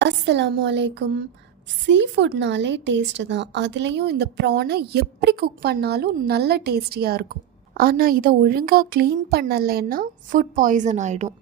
அஸ்ஸலாமு அலைக்கும். சீ ஃபுட்னாலே டேஸ்ட்டு தான். அதுலேயும் இந்த ப்ரானை எப்படி குக் பண்ணாலும் நல்ல டேஸ்டியாக இருக்கும். ஆனால் இதை ஒழுங்காக க்ளீன் பண்ணலைன்னா ஃபுட் பாய்சன் ஆகிடும்.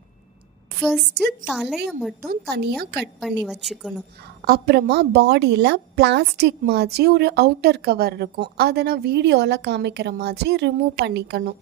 ஃபஸ்ட்டு தலையை மட்டும் தனியாக கட் பண்ணி வச்சுக்கணும். அப்புறமா பாடியில் பிளாஸ்டிக் மாதிரி ஒரு அவுட்டர் கவர் இருக்கும். அதை நான் வீடியோவில் காமிக்கிற மாதிரி ரிமூவ் பண்ணிக்கணும்.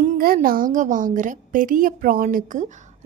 இங்கே நாங்கள் வாங்குகிற பெரிய ப்ரானுக்கு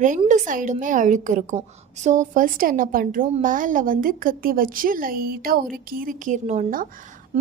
2 சைடுமே அழுக்கு இருக்கும். ஸோ ஃபர்ஸ்ட் என்ன பண்ணுறோம், மேலே கத்தி வச்சு லைட்டாக ஒரு கீறினோன்னா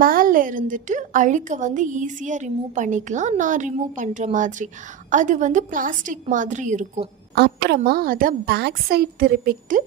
மேலே இருந்துட்டு அழுக்கை ஈஸியாக ரிமூவ் பண்ணிக்கலாம். நான் ரிமூவ் பண்ணுற மாதிரி அது பிளாஸ்டிக் மாதிரி இருக்கும். அப்புறமா அதை பேக் சைட் திருப்பிக்கிட்டு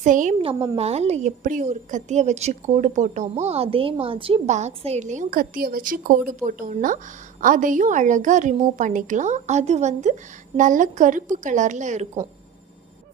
சேம் நம்ம மேலே எப்படி ஒரு கத்தியை வச்சு கோடு போட்டோமோ அதே மாதிரி பேக் சைட்லேயும் கத்தியை வச்சு கோடு போட்டோம்னா அதையும் அழகாக ரிமூவ் பண்ணிக்கலாம். அது நல்ல கருப்பு கலரில் இருக்கும்.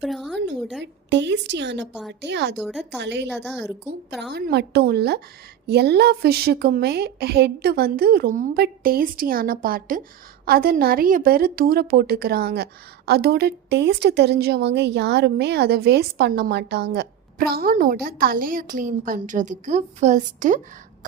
ப்ரானோட டேஸ்டியான பார்ட்டே அதோட தலையில் தான் இருக்கும். ப்ரான் மட்டும் இல்லை, எல்லா ஃபிஷ்ஷுக்குமே ஹெட்டு ரொம்ப டேஸ்டியான பார்ட்டு. அதை நிறைய பேர் தூர போட்டுக்கிறாங்க. அதோட டேஸ்ட்டு தெரிஞ்சவங்க யாருமே அதை வேஸ்ட் பண்ண மாட்டாங்க. ப்ரானோட தலையை க்ளீன் பண்ணுறதுக்கு ஃபர்ஸ்ட்டு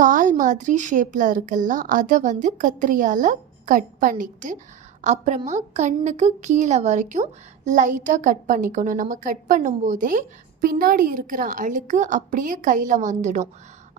கால் மாதிரி ஷேப்பில் இருக்குல்ல, அதை கத்திரியால் கட் பண்ணிக்கிட்டு அப்புறமா கண்ணுக்கு கீழே வரைக்கும் லைட்டாக கட் பண்ணிக்கணும். நம்ம கட் பண்ணும்போதே பின்னாடி இருக்கிற அழுக்கு அப்படியே கையில் வந்துடும்.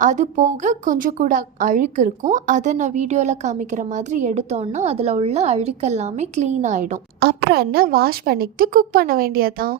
அது போக கொஞ்சம் கூட அழுக்கு இருக்கும். அதை நான் வீடியோவில் காமிக்கிற மாதிரி எடுத்தோன்னா அதில் உள்ள அழுக்கெல்லாமே க்ளீன் ஆகிடும். அப்புறம் என்ன, வாஷ் பண்ணிக்கிட்டு குக் பண்ண வேண்டியதான்.